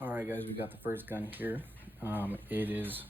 All right, guys, we got the first gun here. It is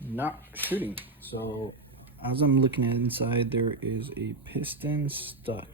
not shooting. So as I'm looking at inside, there is a piston stuck.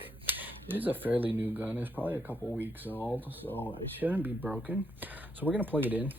It is a fairly new gun. It's probably a couple weeks old, so it shouldn't be broken. So we're gonna plug it in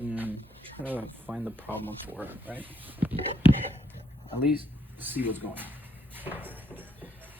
and try to find the problem for it, right? At least see what's going on.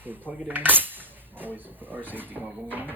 So plug it in. Always put our safety goggles on.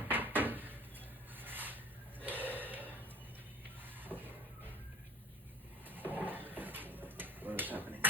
What is happening?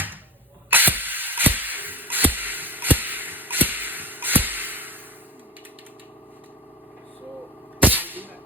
So, what do we do next?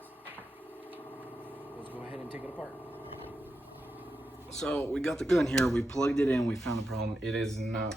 Let's go ahead and take it apart. So we got the gun here, we plugged it in, we found the problem. It is not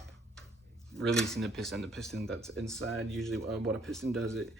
releasing the piston. The piston that's inside, usually what a piston does, it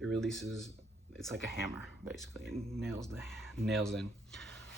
releases, it's like a hammer, basically. It nails in.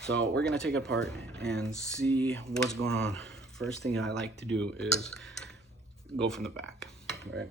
So we're gonna take it apart and see what's going on. First thing I like to do is go from the back, right?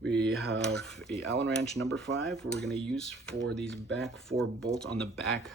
We have a Allen wrench number 5 we're gonna use for these back 4 bolts on the back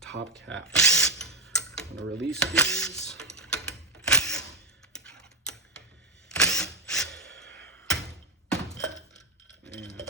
top cap. I'm gonna release these. And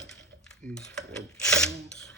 these 4 bolts.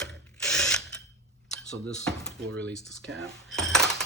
So this will release this cap.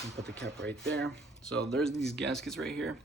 And put the cap right there. So there's these gaskets right here.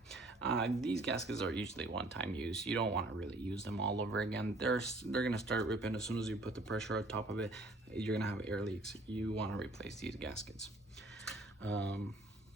These gaskets are usually one-time use. You don't want to really use them all over again. They're gonna start ripping as soon as you put the pressure on top of it. You're gonna have air leaks. You want to replace these gaskets.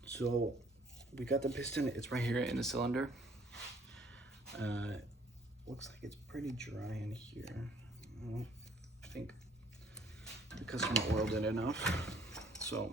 So we got the piston. It's right here in the cylinder. Looks like it's pretty dry in here. I think the customer oiled it enough. So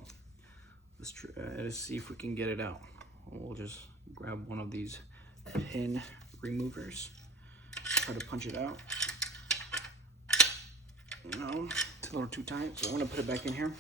let's try to see if we can get it out. We'll just grab one of these pin removers, try to punch it out. No, it's a little too tight, so I'm gonna put it back in here.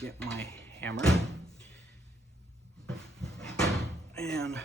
Get my hammer and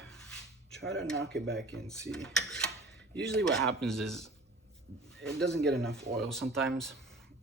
try to knock it back in. See, usually what happens is it doesn't get enough oil sometimes,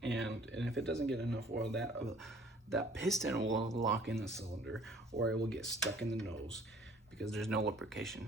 and if it doesn't get enough oil, that piston will lock in the cylinder, or it will get stuck in the nose because there's no lubrication.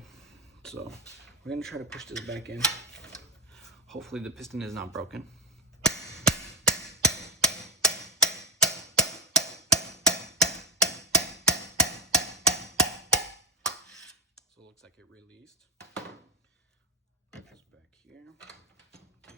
So we're gonna try to push this back in. Hopefully the piston is not broken. So it looks like it released. Put this back here.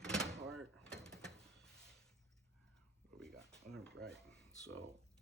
Take it apart. What do we got? All right. So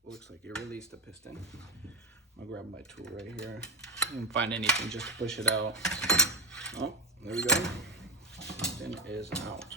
it looks like it released the piston. I'll grab my tool right here. I didn't find anything just to push it out. Oh, there we go. Piston is out.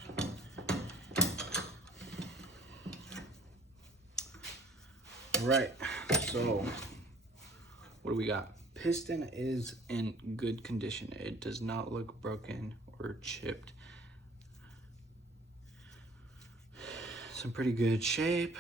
All right. So what do we got? Piston is in good condition. It does not look broken or chipped. It's in pretty good shape.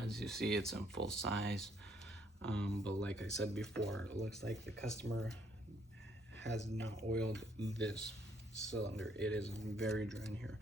As you see, it's in full size. But like I said before, it looks like the customer has not oiled this cylinder. It is very dry in here.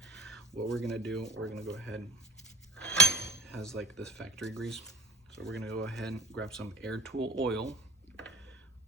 What we're gonna do, we're gonna go ahead, it has like this factory grease. So we're gonna go ahead and grab some air tool oil,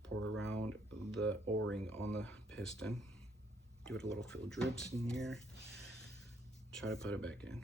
pour around the O-ring on the piston, give it a little few drips in here, try to put it back in.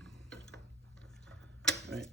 All right,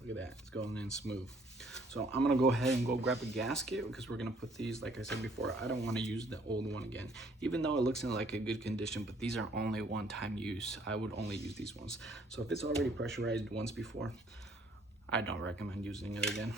look at that, it's going in smooth. So I'm gonna go ahead and go grab a gasket because we're gonna put these, like I said before, I don't wanna use the old one again, even though it looks in like a good condition, but these are only one-time use. I would only use these ones. So if it's already pressurized once before, I don't recommend using it again.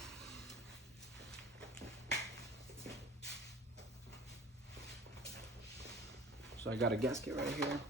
So I got a gasket right here,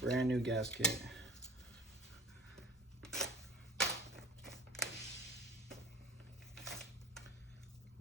brand new gasket.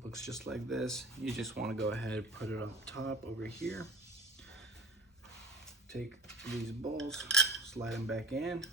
Looks just like this. You just want to go ahead, put it on top over here. Take these bolts, slide them back in.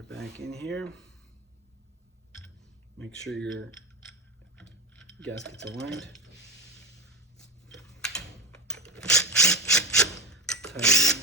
Put it back in here. Make sure your gasket's aligned. Tighten.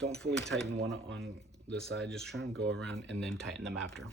Don't fully tighten one on the side, just try and go around and then tighten them after.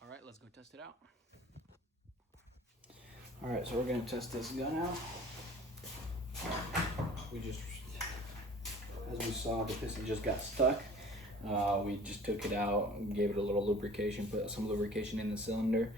All right, let's go test it out. All right, so we're gonna test this gun out. As we saw, the piston just got stuck. We just took it out and gave it a little lubrication, put some lubrication in the cylinder.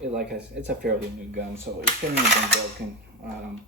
Like I said, it's a fairly new gun, so it shouldn't have been broken.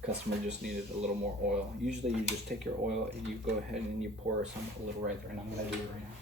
Customer just needed a little more oil. Usually you just take your oil and you go ahead and you pour a little right there, and I'm gonna do it right now.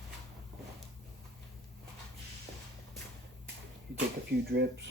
You take a few drips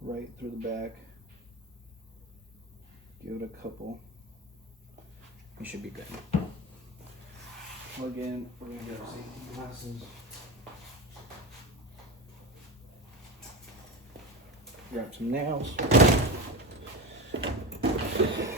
right through the back. Give it a couple. You should be good. Plug in. We're gonna get our safety glasses. Grab some nails. Plug it in.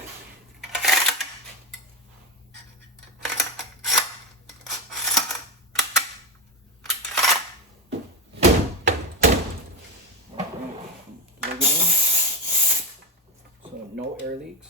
So no air leaks.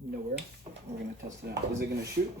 Nowhere. We're gonna test it out. Is it gonna shoot?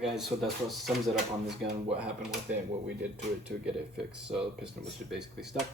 Guys, so that's what sums it up on this gun, what happened with it, what we did to it to get it fixed. So the piston was just basically stuck.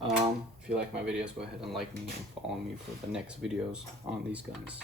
If you like my videos, go ahead and like me and follow me for the next videos on these guns.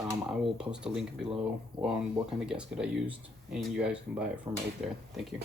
I will post a link below on what kind of gasket I used, and you guys can buy it from right there. Thank you.